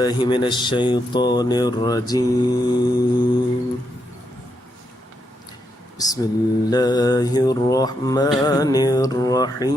من الشيطان الرجيم بسم الله الرحمن الرحيم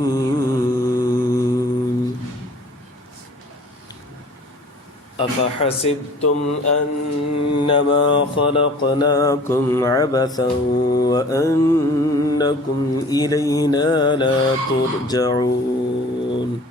أفحسبتم أنما خلقناكم عبثا وأنكم إلينا لا ترجعون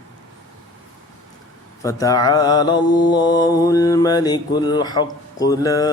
فتعالى الله الملك الحق لا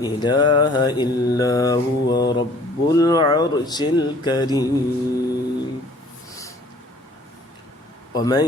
إله إلا هو رب العرش الكريم ومن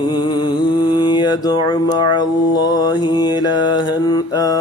يدع مع الله إلها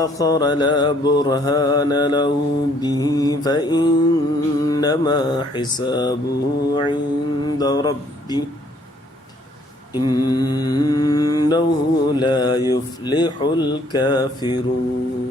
آخر لا برهان له به فإنما حسابه عند ربه إنه لا يفلح الكافرون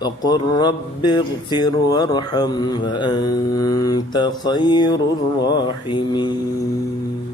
وقل رب اغفر وارحم وأنت خير الراحمين.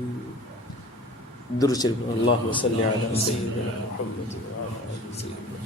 درود شريف. اللهم صل على سيدنا محمد وعلى آله سيدنا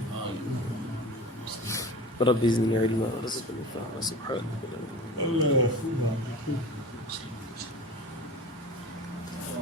رب زدني علما ورزقني فهما سبحانك.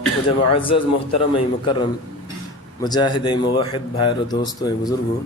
मुझे मुअज़्ज़ज़ मोहतरम मुकर्रम मुजाहिद मुवहिद भाइरो दोस्तों बुजुर्गों,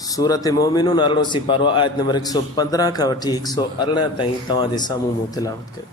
सूरत मोमिनून अरिड़हों सिपारो आयत नंबर 115 खां वठी 118 ताईं तव्हां जे साम्हूं मूं तिलावत कई।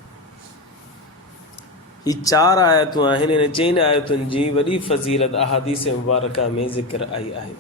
ही 4 आयतूं आहिनि। इन 4 आयतुनि जी वॾी फज़ीलत अहादीस मुबारका में ज़िक्र आई आहे।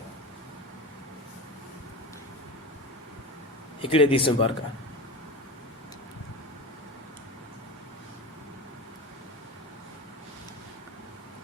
हिकिड़ी हदीस मुबारका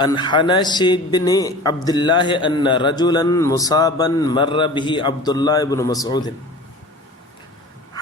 अन हनश बिन अब्दुल्लाह अन रजुलन मुसाबन मर्र बिही अब्दुल्लाह इब्न मसऊद।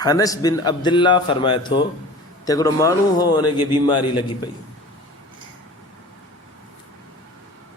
हनश बिन अब्दुल्लाह फरमाए थो त हिकिड़ो माण्हू हो, उनखे बीमारी लॻी पई।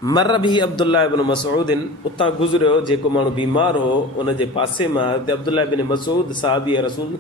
मर्र बिही अब्दुल्लाह इब्न मसऊद, उतां गुज़रियो जेको माण्हू बीमार हो उन जे पासे मां अब्दुल्लाह बिन मसऊद साहबी रसूल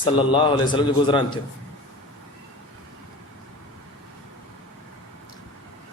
सल्लल्लाहु अलैहि वसल्लम जो गुज़रान थियो।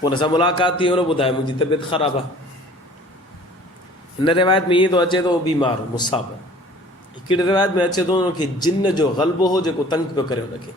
उन सां मुलाक़ात थी, उन ॿुधायो मुंहिंजी तबियत ख़राबु आहे। हिन रिवायत में ईअं थो अचे थो बीमार हो, मुसाब। हिकिड़ी रिवायत में अचे थो उनखे जिन जो ग़लबो हो जेको तंग पियो करे उनखे।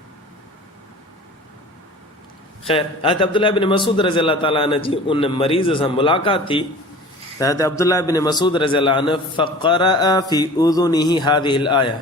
ख़ैर, हज़रत अब्दुल्लाह बिन मसूद रज़ी अल्लाह ताला अन्हु जी उन मरीज़ सां मुलाक़ात थी त हज़रत अब्दुल्लाह बिन मसूद रज़ी अल्लाह अन्हु फ़क़रअ फ़ी उज़ुनिही हाज़िहिल आया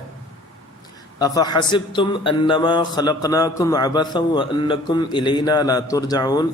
अफ़हसिब्तुम अन्नमा ख़लक़नाकुम अबसन व अन्नकुम इलैना ला तुरजऊन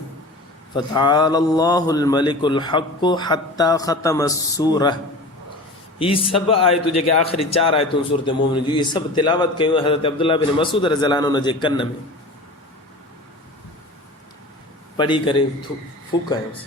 फ़तआलल्लाहुल मलिकुल हक़्क़ु हत्ता ख़तम सूरह। ही सभु आयतूं जेके आख़िरी 4 आयतूं सूरत मोमिन जूं, इहे सभु तिलावत कयूं हज़रत अब्दुल्लाह बिन मसूद रज़ी अल्लाह अन्हु जे कन में पढ़ी करे फूक आयोसि।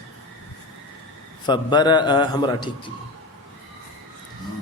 फ़बरअ, हमरा ठीक थी।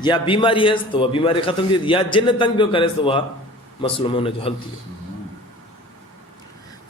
या बीमारी हुयसि त उहा बीमारी ख़तम थी, या जिन तंग पियो करेसि त उहा मसलो में हुनजो हल थी वियो।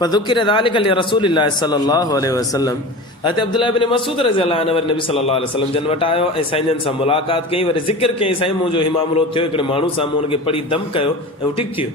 फ़ज़ुकिर ज़ालिका लिरसूलिल्लाह सल्लल्लाहु अलैहि वसल्लम। हज़रत अब्दुल्लाह बिन मसूद रज़ी अल्लाह अन्हु वरी नबी सल्लल्लाहु अलैहि वसल्लम जन वटि आयो ऐं साईं जन सां मुलाक़ात कई। वरी ज़िक्र कयईं साईं मुंहिंजो ही मामिलो थियो, हिकिड़े माण्हू साम्हूं हुनखे पढ़ी दम कयो ऐं हू ठीकु थी वियो।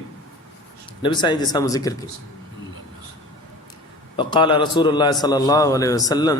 नबी साईं जे साम्हूं ज़िक्र कयो। फ़क़ाल रसूलुल्लाह सल्लल्लाहु अलैहि वसल्लम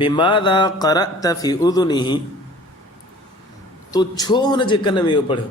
बिमाज़ा क़रअत फ़ी उज़ुनिही, तो छो हुन जे कन में इहो पढ़ियो?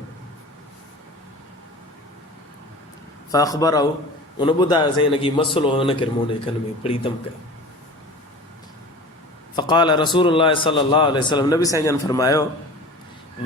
फ़अख़बरहु, उन ॿुधायो साईं हिनखे मसलो हो, हुनखे मूं हुन जे कन में पढ़ी दम कयो। फ़क़ाल रसूलुल्लाह सल्लल्लाहु अलैहि वसल्लम, नबी साईं जन फरमायो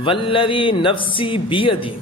वल्लज़ी नफ़्सी बियदी,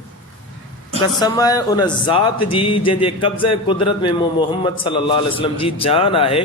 कसम आहे उन ज़ात जी जंहिंजे कब्ज़े कुदरत में मूं मोहम्मद सल्लल्लाहु अलैहि वसल्लम जी जान आहे,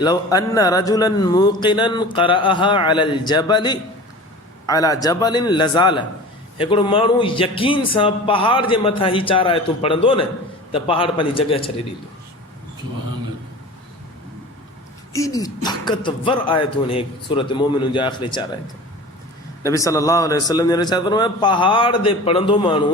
लव अन्न रजुलन मूक़िनन क़रअहा अलल जबल अला जबलिन लज़ाल। हिकिड़ो माण्हू यकीन सां पहाड़ जे मथां ही 4 आयतूं पढ़ंदो न त पहाड़ पंहिंजी जॻह छॾे ॾींदो। एॾी ताक़तवर आयतूं आहिनि सूरत मोमिनून जे आख़िरी 4 आयतूं। नबी सल्लल्लाहु अलैहि वसल्लम ने छा फरमायो, पहाड़ ते पढ़ंदो माण्हू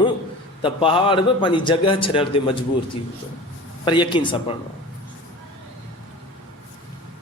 त पहाड़ बि पंहिंजी जॻह छॾण ते मजबूर थी वेंदो, पर यकीन सां पढ़णो।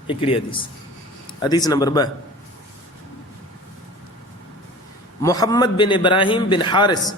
हिकिड़ी हदीस नंबर 2, मोहम्मद बिन इब्राहिम बिन हारिस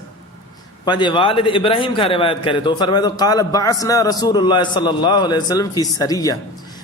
पंहिंजे वालिद इब्राहिम खां रिवायत करे थो, फरमाए थो क़ाल बअसना रसूलुल्लाह सल्लल्लाहु अलैहि वसल्लम फी सरिया,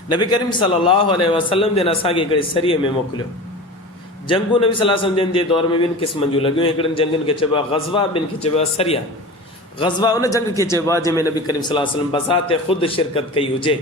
नबी करीम सल्लल्लाहु अलैहि वसल्लम जन असांखे हिकिड़े सरीअ में मोकिलियो। जंगू नबी सल्लल्लाहु अलैहि वसल्लम जे दौर में ॿिनि क़िस्मनि जूं लॻियूं। हिकिड़नि जंगनि खे चइबो आहे ग़ज़वा, ॿिनि खे चइबो आहे सरिया। ग़ज़वा उन जंग खे चइबो आहे जंहिंमें नबी करीम सल्लल्लाहु अलैहि वसल्लम बज़ात ख़ुदि शिरकत कई हुजे,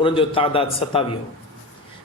उन्हनि जो तादाद 27 हो।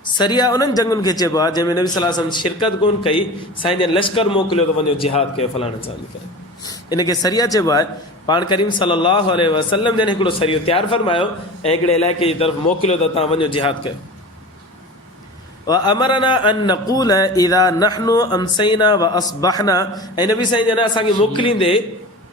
सरिया उन्हनि जंगुनि खे चइबो आहे जंहिंमें नबी सल्लल्लाहु अलैहि वसल्लम शिरकत कोन कई, साईं जन लश्कर मोकिलियो त वञो जिहाद कयो फलाणे सां करे, इनखे सरिया चइबो आहे। पाण करीम सल्लल्लाहु अलैहि वसल्लम जन हिकिड़ो सरियो तयारु फरमायो ऐं हिकिड़े इलाइक़े जी तरफ़ मोकिलियो त तव्हां वञो जिहाद कयो। अमरना अन नक़ूल इज़ा नहनु अमसैना व असबहना, ऐं नबी साईं जन असांखे मोकिलींदे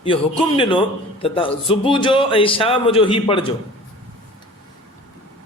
इहो हुकुम ॾिनो त तव्हां सुबुह जो ऐं शाम जो ही पढ़जो,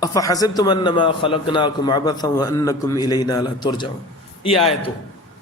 अफ़हसिब्तुम अन्नमा ख़लक़नाकुम अबथन व अन्नकुम इलैना ला तुरजऊन। इहा आयतूं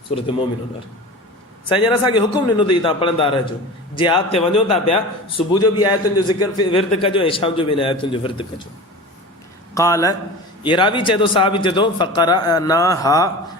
सूरत मोमिनून वारी साईं जन असांखे हुकुम ॾिनो त तव्हां पढ़ंदा रहिजो। जिहाद ते वञो था पिया, सुबुह जो बि आयतुनि जो ज़िक्र विर्द कजो ऐं शाम जो बि इन आयतुनि जो विर्द कजो। क़ाल, ये रावी चए थो, साहबी चए थो, फ़क़रअनाहा,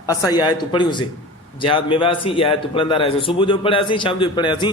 असां इहा आयतूं पढ़ियूंसीं, जिहाद में वियासीं, इहा आयतूं पढ़ंदा रहियासीं, सुबुह जो पढ़ियासीं, शाम जो बि पढ़ियासीं।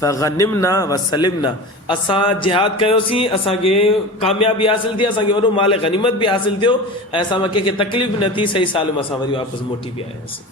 फ़ग़निमना व सलिमना, असां जिहाद कयोसीं, असांखे कामयाबी हासिल थी, असांखे वॾो माल गनीमत बि हासिल थियो ऐं असां मां कंहिंखे तकलीफ़ न थी, सही साल में असां वरी वापसि मोटी बि आयासीं।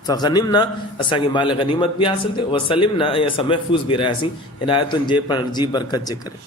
फ़ग़निमना, असांखे माल गनीमत बि हासिल थियो, व सलिमना, ऐं असां महफ़ूज़ बि रहियासीं इन आयतुनि जे पढ़ण जी बरकत जे करे।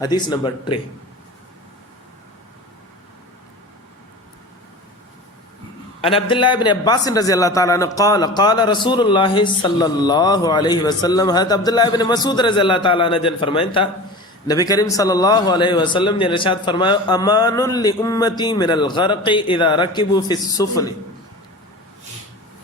हदीस नंबर 3। अन अब्दुल्लाह इब्न अब्बास रज़ियल्लाहु ताला अन्हु क़ाल क़ाल रसूलुल्लाह सल्लल्लाहु अलैहि वसल्लम, हज़रत अब्दुल्लाह इब्न मसूद रज़ियल्लाहु ताला अन्हु जन फरमाइनि था, नबी करीम सल्लल्लाहु अलैहि वसल्लम ने इरशाद फरमायो, अमानुन लि उम्मती मिनल ग़रक़ि इज़ा रकिबू फिस सुफ़नि,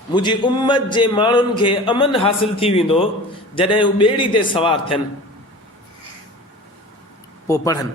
मुंहिंजी उम्मत जे माण्हुनि खे अमन हासिल थी वेंदो जॾहिं हू ॿेड़ी ते सवार थियनि। पोइ पढ़नि,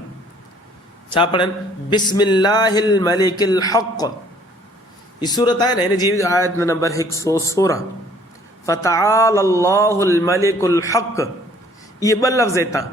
छा पढ़नि? बिस्मिल्लाहिल मलिकिल हक़, ही सूरत आहे न, हिन जी आयत नंबर 116, फ़तआलल्लाहुल मलिकुल हक़, इहे ॿ लफ़्ज़ हितां,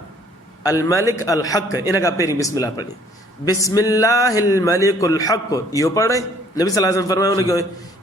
अल मलिक अल हक़, इन खां पहिरीं बिस्मिल्लाह पढ़ी, बिस्मिल्लाहिल मलिकुल हक़, इहो पढ़े। नबी सल्लल्लाहु अलैहि वसल्लम फरमायो उनखे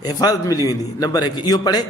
हिफ़ाज़त मिली वेंदी। नंबर 1 इहो पढ़े।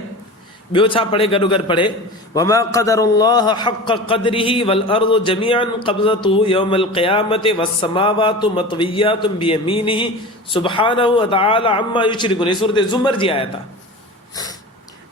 ॿियो छा पढ़े? गॾो गॾु पढ़े, वमा क़दरुल्लाह हक़ क़दरिही वल अर्ज़ु जमीअन क़ब्ज़तुहु यौमल क़ियामति वस्समावातु मतविय्यातुन बियमीनिही सुब्हानहु व तआला अम्मा युशरिकून। ये सूरत ज़ुमर जी आयत आहे,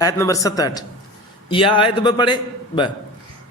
आयत नंबर 67। इहा आयत ब पढ़े। 2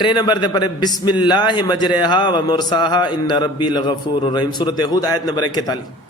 3 नंबर ते पढ़े, बिस्मिल्लाहि मजरिहा व मुरसाहा इन्न रब्बी लग़फूरुर रहीम, सूरत हूद आयत नंबर 41।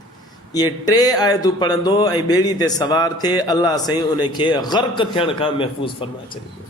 ये 3 आयतूं पढ़ंदो ऐं ॿेड़ी ते सवार थिए, अल्लाह साईं उनखे ग़र्क़ थियण खां महफ़ूज़ फरमाए छॾींदो।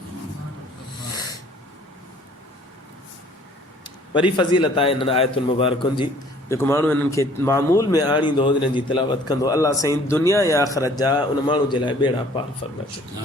वरी फ़ज़ीलत आहे हिननि आयतुनि मुबारकुनि जी, जेको माण्हू हिननि खे मामूल में आणींदो, हिननि जी तिलावत कंदो, अल्लाह साईं दुनिया या आख़िरत जा उन माण्हू जे लाइ ॿेड़ा पार फरमाए छॾींदो।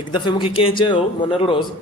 हिकु दफ़े मूंखे कंहिं चयो, मां न रुड़ोसि,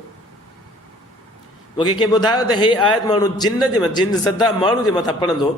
मूंखे कंहिं ॿुधायो त हे आयत माण्हू जिन सदा माण्हू जे मथां पढ़ंदो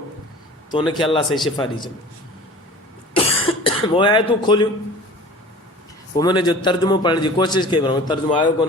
त उनखे अल्लाह साईं शिफ़ा ॾीजंदो। पोइ आयतूं खोलियूं, पोइ हुन जो तर्जुमो पढ़ण जी कोशिशि कई, पर तर्जुमो आयो कोन।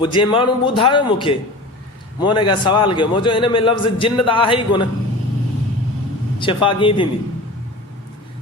पोइ जंहिं माण्हू ॿुधायो मूंखे, मूं हुन खां सवाल कयो, मूं चयो हिन में लफ़्ज़ जिन त आहे ई कोन, शिफ़ा कीअं थींदी?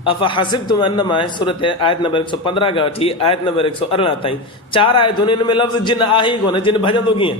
अफ़हसिब्तुम अन्नमा आहे, सूरत आयत नंबर 115 खां वठी आयत नंबर 118 ताईं 4 आयतूं, हिन में लफ़्ज़ जिन आहे ई कोन, जिन भॼंदो कीअं?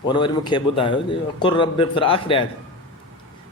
पोइ वरी मूंखे ॿुधायो, क़ुर रब्बिग़फिर, आख़िरी आयत,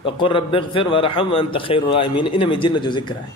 क़ुर रब्बिग़फिर वरहम अंत ख़ैरुर राहिमीन, इन में जिन जो ज़िक्र आहे,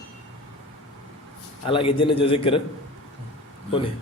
हालांकि जिन जो ज़िक्र कोन्हे।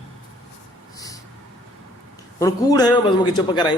हुन कूड़ हयो, बसि मूंखे चुप कराई,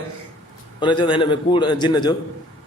हुन चयो त हिन में कूड़ जिन जो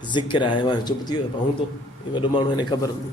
ज़िक्र आहे। मां चुप थी वियो, हूंदो वॾो माण्हू हिन ख़बर हूंदी।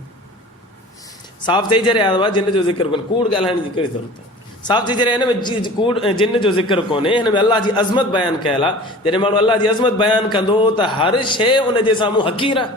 साफ़ चई छॾिया हुआ जिन जो ज़िक्र कोन्हे, कूड़ ॻाल्हाइण जी कहिड़ी ज़रूरत आहे? साफ़ चई छॾिया हिन में कूड़ जिन जो ज़िक्र कोन्हे, हिन में अल्लाह जी अज़मत बयानु कयल आहे। जॾहिं माण्हू अल्लाह जी अज़मत बयानु कंदो त हर शइ उन जे साम्हूं हक़ीर आहे,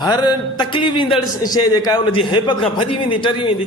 हर तकलीफ़ ईंदड़ शइ जेका आहे उनजी हैबत खां भॼी वेंदी, टरी वेंदी।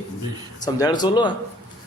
सम्झाइण सवलो आहे,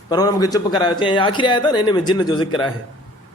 पर हुन मूंखे चुप करायो, चई आख़िरी आयत आहे न, हिन में जिन जो ज़िक्र आहे,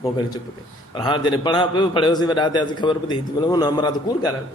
मूं करे चुप कई। पर हाणे जॾहिं पढ़ा पियो, पढ़ियोसीं, वॾा थियासीं, ख़बर पई थी, हुन हमरा त कूड़ ॻाल्हाइण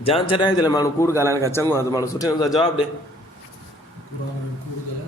जान छॾाए। जॾहिं माण्हू कूड़ ॻाल्हाइण खां चङो आहे त माण्हू सुठे नमूने सां जवाबु ॾे,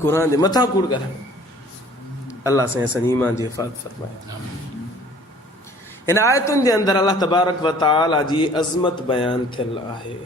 क़ुर जे मथां कूड़ ॻाल्हाए। अल्लाह साईं असांजी ईमान जी हिफ़ाज़त फरमाए। हिन आयतुनि जे अंदरि अल्लाह तबारक व तआला जी अज़मत बयानु थियल आहे।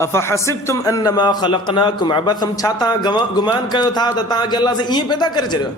अफहसिबतुम अन्नमा खलक़नाकुम अबथम, छा तव्हां गुमान कयो था त तव्हांखे अल्लाह से ईअं पैदा करे छॾियो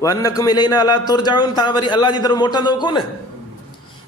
व अन्नकुम इलैना ला तुरजाउन, तव्हां वरी अल्लाह जी तरफ़ मोटंदो कोन।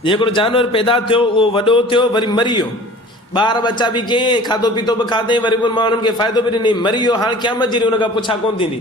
हिकिड़ो जानवर पैदा थियो, उहो वॾो थियो, वरी मरी वियो, ॿार बच्चा बि कयईं, खाधो पीतो बि खाधई, वरी बि माण्हुनि खे फ़ाइदो बि ॾिनई, मरी वियो, हाणे क़यामत जी हुन खां पुछा कोन थींदी।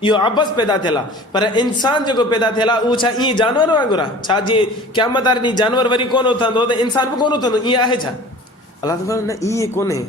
इहो अबस पैदा थियल आहे। पर इंसान जेको पैदा थियल आहे उहो छा ईअं जानवर वांगुरु आहे? छा जीअं क़यामत वारे ॾींहुं जानवर वरी कोन उथंदो त इंसान बि कोन उथंदो, ईअं आहे छा? अल्लाह ताला न, ईअं कोन्हे।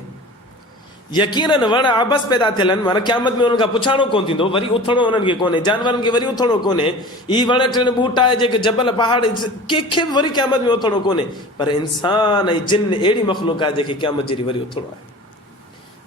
यकीनन वण अबस पैदा थियल आहिनि, माना क़यामत में हुननि खां पुछाणो कोन थींदो, वरी उथणो हुननि खे कोन्हे, जानवरनि खे वरी उथणो कोन्हे। ई वण टिण ॿूटा आहे जेके जबल पहाड़, कंहिंखे बि वरी क़यामत में उथणो कोन्हे। पर इंसान ऐं जिन अहिड़ी मख़लूक आहे जेके क़यामत जे ॾींहुं वरी उथणो आहे।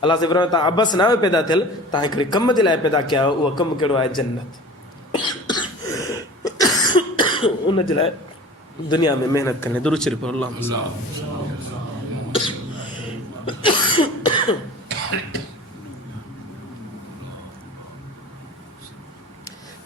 अल्लाह से फरमायो, तव्हां अबस न आहियो पैदा थियल, तव्हां हिकिड़े कम जे लाइ पैदा कया आहियो। उहो कमु कहिड़ो आहे? जन्नत। उन जे लाइ दुनिया में महिनत करणी। दुरूद शरीफ पढ़ो। अल्लाह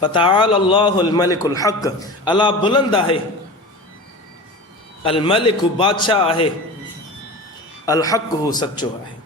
फ़तआल अल्लाहुल मलिकुल हक़, अल्लाह बुलंद आहे, अल मलिक बादशाह आहे, अल हक़ हू सच्चो आहे।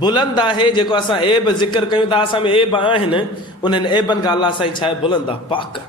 बुलंद आहे, जेको असां ऐब ज़िक्र कयूं था, असां में ऐब आहिनि, उन्हनि ऐबनि खां अल्लाह साईं छा आहे? बुलंद आहे, पाक आहे।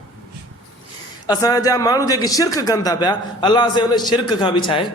असांजा माण्हू जेके शिरक कनि था पिया, अल्लाह साईं उन शिरक खां बि छा आहे?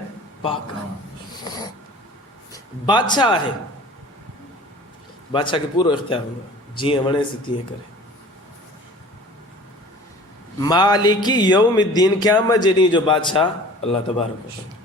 पाक आहे। बादशाह आहे, बादशाह खे पूरो इख्तियार हूंदो आहे, जीअं वणेसि तीअं करे। मालिकी यौमिद्दीन, क़यामत जे ॾींहुं जो बादशाह अल्लाह तबारक व तआला।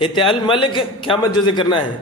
हिते अल मलिक क़यामत जो ज़िक्र न आहे,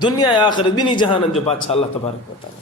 दुनिया ऐं आख़िरत ॿिन्ही जहाननि जो बादशाह अल्लाह तबारक व तआला।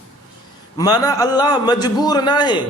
माना अल्लाह मजबूर न आहे,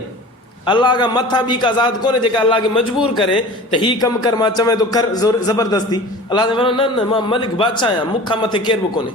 अल्लाह खां मथां ॿी का ज़ात कोन्हे जेका अल्लाह खे मजबूर करे त हीउ कमु कर, मां चवां थो कर ज़बरदस्ती। अल्लाह चवंदो न न, मां मलिक बादशाह आहियां, मूंखां मथे केर बि कोन्हे,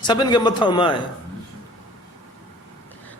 सभिनि खे मथां मां आहियां।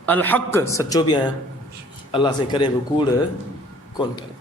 अल हक़, सचो बि आहियां, अल्लाह साईं कॾहिं बि कूड़ कोन करे।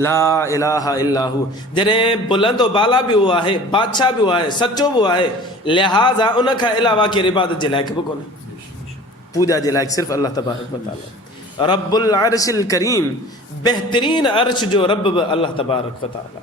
ला इलाहा इल्ला हू, जॾहिं बुलंदो बाला बि उहो आहे, बादशाह बि उहो आहे, सचो बि उहो आहे, लिहाज़ा उन खां अलावा केरु इबादत जे लाइक़ बि कोन्हे, पूॼा जे लाइक़ सिर्फ़ु अल्लाह तबारक व तआला। रब्बुल अर्शिल करीम, बहितरीन अर्श जो रब बि अल्लाह तबारक व तआला।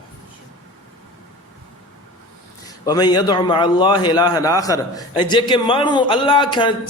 वमन यदउ मअ अल्लाहि इलाहन आखर, ऐं जेके माण्हू अल्लाह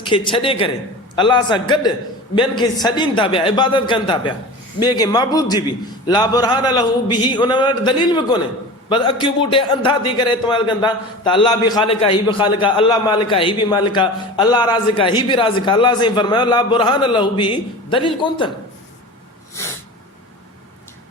खे छॾे करे अल्लाह सां गॾु ॿियनि खे सॾीनि था पिया, इबादत कनि था पिया, ॿिए खे माबूद जी बि, ला बुरहान लहू बिही, उन वटि दलील बि कोन्हे, बसि अखियूं ॿूटे अंधा थी करे इस्तेमालु कनि था त अल्लाह बि ख़ालिक आहे, हीउ बि ख़ालिक आहे, अल्लाह मालिक आहे, हीउ बि मालिक आहे, अल्लाह राज़िक आहे, हीउ बि राज़िक आहे। अल्लाह साईं फरमायो, ला बुरहान लहू बिही, दलील कोन अथनि।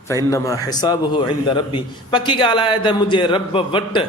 फ़इन्नमा हिसाबुहु इंद रब्बी, पकी ॻाल्हि आहे त मुंहिंजे रब वटि,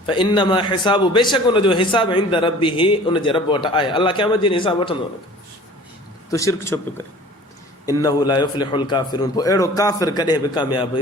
फ़इन्नमा हिसाबु, बेशक उनजो हिसाब इंद रब्बी, उनजे रब वटि आहे। अल्लाह क़यामत जे ॾींहुं हिसाब वठंदो उनखे। तूं शिरक छो पियो करे? इन्नहु ला युफ़्लिहुल काफ़िरून, पोइ अहिड़ो काफ़िर कॾहिं बि कामयाब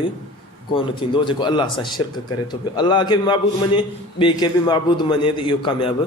कोन थींदो जेको अल्लाह सां शिरक करे थो पियो। अल्लाह खे बि माबूद मञे, ॿिए खे बि माबूद मञे, त इहो कामयाब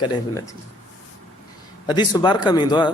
कॾहिं बि न थींदो। हदीस मुबारक में ईंदो आहे,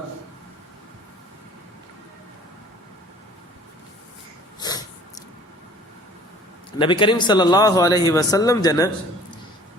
नबी करीम सल्लल्लाहु अलैहि वसल्लम जन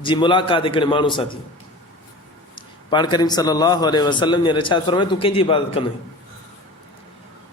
जी मुलाक़ात हिकिड़े माण्हू सां थी। पाण करीम सल्लल्लाहु अलैहि वसल्लम ने इरशाद फरमायो, तूं कंहिंजी इबादत कंदो आहीं?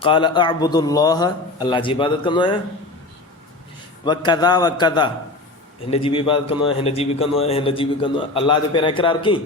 क़ाल अअबुदुल्लाह, अल्लाह जी इबादत कंदो आहियां, व कदा, हिन जी बि इबादत कंदो आहियां, हिन जी बि कंदो आहियां, हिन जी बि कंदो आहियां। अल्लाह जो पहिरियां इक़रार कई,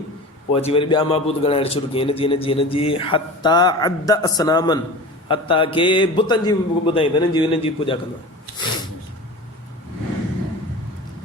पोइ अची वरी ॿिया माबूद ॻणाइण शुरू कई, हिन जी हता अद असनामन, हता के बुतनि जी ॿुधाई त हिननि जी पूॼा कंदो आहियां।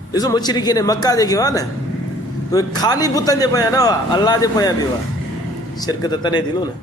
ॾिसो मुशरिकीन मक्का जेके हुआ न, उहे ख़ाली बुतनि जे पोयां न हुआ, अल्लाह जे पोयां बि हुआ। शिरक त तॾहिं थींदो न,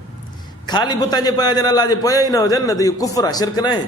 ख़ाली बुतनि जे पोयां हुजनि, अल्लाह जे पोयां ई न हुजनि, न त इहो कुफ़र आहे, शिरक न आहे।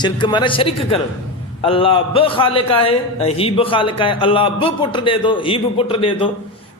शिरक माना शरीक करणु। अल्लाह बि ख़ालिक आहे ऐं हीउ बि ख़ालिक आहे, अल्लाह बि पुटु ॾिए थो, हीउ बि पुटु ॾिए थो,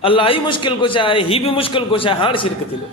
अल्लाह ई मुश्किल कुझु आहे, हीउ बि मुश्किल कुझु आहे, हाणे शिरक थींदो।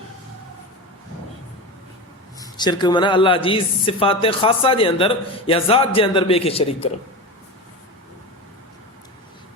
शिरक माना अल्लाह जी सिफ़ात ख़ासा जे अंदरि या ज़ात जे अंदरि ॿिए खे शरीक करणु।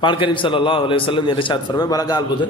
पाण करीम सल्लल्लाहु अलैहि वसल्लम ने इरशाद फरमायो, भला ॻाल्हि ॿुध,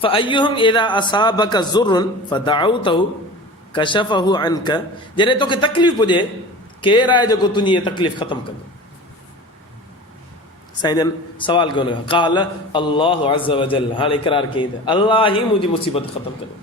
फ़अय्युहुम इज़ा असाबक ज़ुर्रुन फ़दअउतहु कशफ़हु अन्क, जॾहिं तोखे तकलीफ़ हुजे, केरु आहे जेको तुंहिंजी इहा तकलीफ़ ख़तमु कंदो? साईं जन सवाल कयो न, क़ाल अल्लाहु अज़्ज़ व जल, हाणे इक़रार कयईं त अल्लाह ई मुंहिंजी मुसीबत ख़तमु कंदो।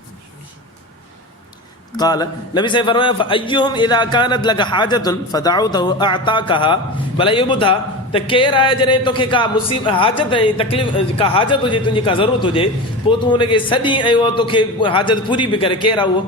قال نبی साईं फरमाया فأيهم إذا كانت لك حاجة فدعوته أعطاكها भला इहो ॿुधा त केरु आहे जॾहिं तोखे का मुसीबत हाजत ऐं तकलीफ़ का हाजत हुजे तुंहिंजी का ज़रूरत हुजे पोइ तूं हुनखे सॾी ऐं उहो तोखे हाजत पूरी बि करे केरु आहे उहो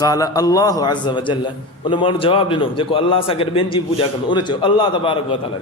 قال الله عز وجل उन माण्हू जवाबु ॾिनो जेको अलाह सां गॾु ॿियनि जी पूॼा कंदो उन चयो अलाह तबारक व तआला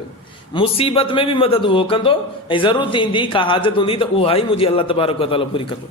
मुसीबत में बि मदद उहो कंदो ऐं ज़रूरत ईंदी का हाजत हूंदी त उहा ई मुंहिंजी अलाह तबारक व तआला पूरी कंदो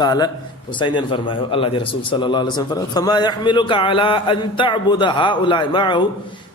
قال حسين فرماयो अल्लाह जे रसूल सल्लल्लाहु अलैहि वसल्लम फमा यहमिलुका अला अन तअबुद हाउला माअहु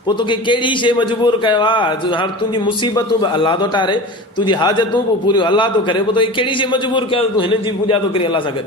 पोइ तोखे कहिड़ी शइ मजबूर कयो आहे हाणे तुंहिंजी मुसीबतूं बि अलाह थो टारे तुंहिंजी हाजतूं बि पूरियूं अलाह थो करे पोइ तोखे कहिड़ी शइ मजबूर कयो तूं हिननि जी पूॼा थो करी अलाह सां गॾु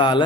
काल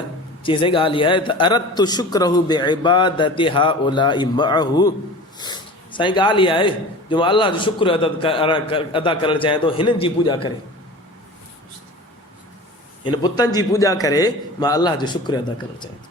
चई सही ॻाल्हि इहा आहे त अरदतु शुक्रहु बिइबादति हाउलाई माअहु साईं ॻाल्हि इहा आहे जो मां अलाह जो शुक्र अदा करणु चाहियां थो हिननि जी पूॼा करे हिन बुतनि जी पूॼा करे मां अलाह जो शुक्र अदा करणु चाहियां थो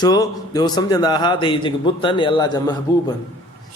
छो जो सम्झंदा हुआ त इहे जेके बुत आहिनि अलाह जा महबूब आहिनि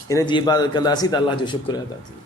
हिन जी इबादत कंदासीं त अलाह जो शुक्र अदा थी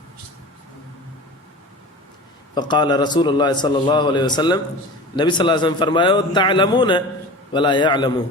फ़क़ाल रसूलुल्लाह सल्लल्लाहु अलैहि वसल्लम नबी सल्लल्लाहु अलैहि वसल्लम फरमायो तअलमून वला यअलमून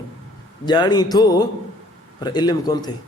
ॼाणी थो पर इल्मु कोन थिए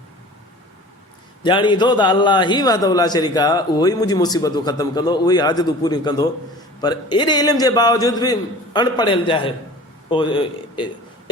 ॼाणी थो त अलाह ई वहदहु ला शरीक आहे उहो ई मुंहिंजी मुसीबतूं ख़तमु कंदो उहो ई हाजतूं पूरियूं कंदो पर एॾे इल्म जे बावजूदि बि अणपढ़ियल जाहिल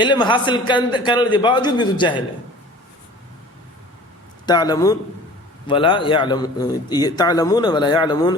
इल्म हासिल करण जे बावजूदि बि तूं जाहिल आहे तअलमून वला यअलमून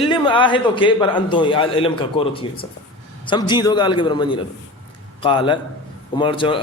इल्म आहे तोखे पर अंधो ई इल्म खां कोरो थी वियो सफ़र सम्झी थो ॻाल्हि खे पर मञी नथो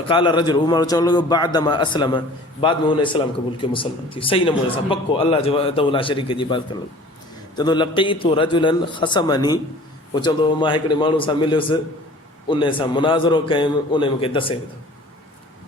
काल रजुल हू माण्हू चवणु लॻो बाद मां असलम बाद में हुन इस्लाम क़बूल कयो मुसलमान थी सही नमूने सां पको अलाह जो वहदहु शरीक जी इबादत करण चवंदो लक़ीतु रजुलन खसमनी पोइ चवंदो मां हिकिड़े माण्हू सां मिलियुसि उन सां मुनाज़रो कयुमि उन मूंखे दसे विधो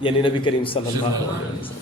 यानी नबी करीम सल्लल्लाहु अलैहि वसल्लम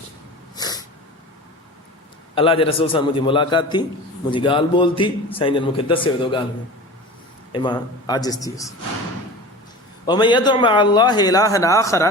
अलाह जे रसूल सां मुंहिंजी मुलाक़ात थी मुंहिंजी ॻाल्हि ॿोल थी साईं जन मूंखे दसे विधो ॻाल्हि में ऐं मां आजिज़ थी वियुसि ومن يدع مع الله إلها آخر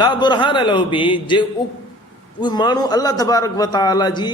لا برهان له به जे उहे माण्हू अलाह तबारक व तआला जी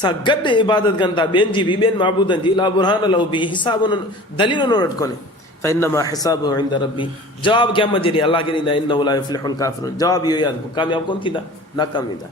सां गॾु इबादत कनि था ॿियनि जी बि ॿियनि माबूदनि जी ला बुरहान लहू बि हिसाब उन्हनि दलील उन वटि कोन्हे فإنما حسابه عند ربي जवाब क़यामत जे ॾींहुं अलाह खे ॾींदा इन्नहु ला युफ्लिहुल काफ़िरून जवाब इहो यादि कामयाब कोन थींदा नाकाम थींदा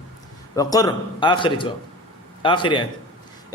वक़ुर आख़िरी जवाब आख़िरी आयत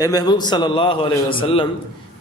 ए महबूब सल्लल्लाहु अलैहि वसल्लम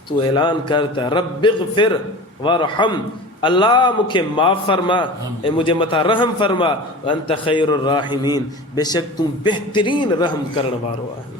तू ऐलान कर त रब्बिग़फिर वरहम अल्लाह मूंखे माफ़ फरमा ऐं मुंहिंजे मथां रहम फरमा अंत ख़ैरुर राहिमीन बेशक तूं बहितरीन रहम करण वारो आहे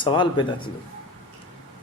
सवाल पैदा थींदो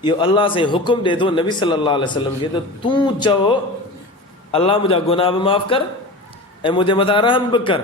इहो अल्लाह साईं हुकुम ॾिए थो नबी सल्लल्लाहु अलैहि वसल्लम खे त तूं चओ अल्लाह मुंहिंजा गुनाह बि माफ़ कर ऐं मुंहिंजे मथां रहम बि कर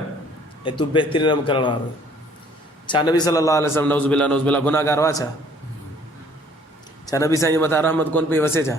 ऐं तूं बहितरीन रहम करण वारो छा नबी सल्लल्लाहु अलैहि वसल्लम नौज़ुबिल्लाह गुनाहगार हुआ छा नबी साईं जे मथां रहमत कोन पई वसे छा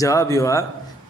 जवाब इहो आहे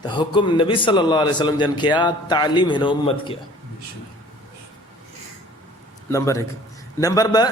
त हुकुम नबी सल्लल्लाहु अलैहि वसल्लम जन खे आहे तालीम हिन उम्मत खे आहे नंबर 1 नंबर 2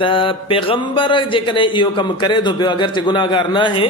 त पैगंबर जेकॾहिं इहो कमु करे थो पियो अगरचे गुनाहगार न आहे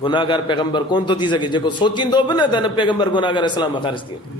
गुनाहगार पैगंबर कोन थो थी सघे जेको सोचींदो बि न त न पैगंबर गुनाहगार इस्लाम मां ख़ारिज थी वेंदो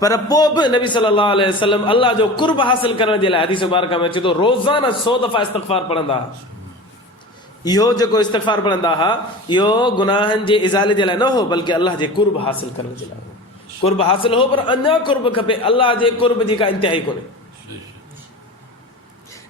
पर पोइ बि नबी सल्लल्लाहु अलैहि वसल्लम अल्लाह जो कुर्ब हासिल करण जे लाइ हदीस मुबारक में अचे थो रोज़ाना 100 दफ़ा इस्तग़फ़ार पढ़ंदा इहो जेको इस्तग़फ़ार पढ़ंदा हुआ इहो गुनाहनि जे इज़ाले जे लाइ न हो बल्कि अल्लाह जे कुर्ब हासिल करण जे लाइ हो कुर्ब हासिल हो पर अञा कुर्ब खपे अल्लाह जे कुर्ब जी का इंतिहाई कोन्हे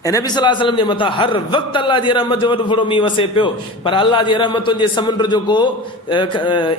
ऐं नबी सल्लल्लाहु अलैहि वसल्लम जे मथां हर वक़्तु अल्लाह जी रहमत जो वॾो वॾो मींहुं वसे पियो पर अल्लाह जी रहमतुनि जे समुंड जो को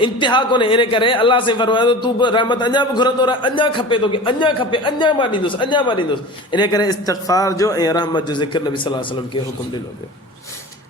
इंतिहा कोन्हे इन करे अल्लाह से फरमायो तूं बि रहमत अञा बि घुरंदो रह अञा खपे तोखे अञा खपे अञा मां ॾींदुसि इन करे इस्तग़फ़ार जो ऐं रहमत जो ज़िक्र नबी सल्लल्लाहु अलैहि वसल्लम खे हुकुम ॾिनो पियो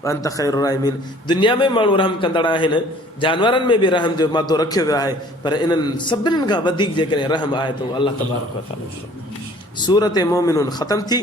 अंत ख़ैरुर राहिमीन दुनिया में माण्हू रहम कंदड़ आहिनि जानवरनि में बि रहम जो मादो रखियो वियो आहे पर इन्हनि सभिनीनि खां वधीक जेकॾहिं रहम आहे त अल्लाह तबारक व तआला सूरत मोमिनून ख़तम थी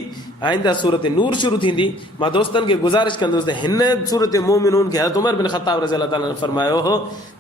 आइंदा सूरत नूर शुरू थींदी मां दोस्तनि खे गुज़ारिश कंदुसि त हिन सूरत मोमिनून खे हज़रत उमर बिन ख़त्ताब रज़ी अल्लाह ताला फरमायो हो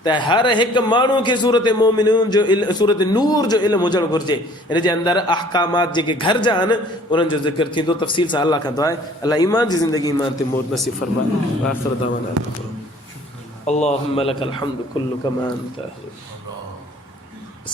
त हर हिकु माण्हू खे सूरत मोमिनून जो सूरत नूर जो इल्मु हुजणु घुरिजे हिन जे अंदरि अहकामात जेके घर जा आहिनि उन्हनि जो ज़िक्र थींदो तफ़सील सां अल्लाह कंदो आहे अल्लाह ईमान जी ज़िंदगी ईमान ते मौत नसीब फरमाए आख़िर दावाना अल्लाहुम्मा लकल हम्दु कुल्लु कमा अंत अहलु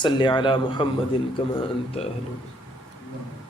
सल्लि अला मुहम्मदिन कमा अंत अहलु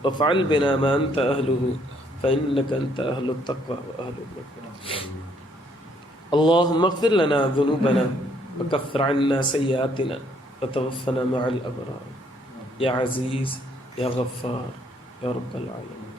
वफ़अल बिना मा अंत अहलुहु فإنك أنت أهل التقوى وأهل المغفرة. اللهم اغفر لنا ذنوبنا وكفر عنا سيئاتنا وتوفنا مع الأبرار يا عزيز يا غفار يا رب العالمين.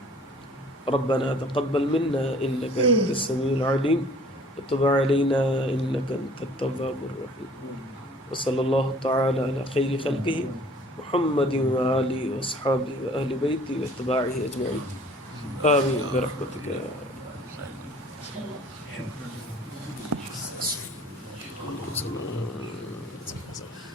ربنا تقبل منا إنك أنت السميع العليم وتب علينا إنك أنت التواب الرحيم. وصلى الله تعالى على خير خلقه محمد وآله وأصحابه وأهل بيته واتباعه أجمعين. آمين برحمتك يا رب.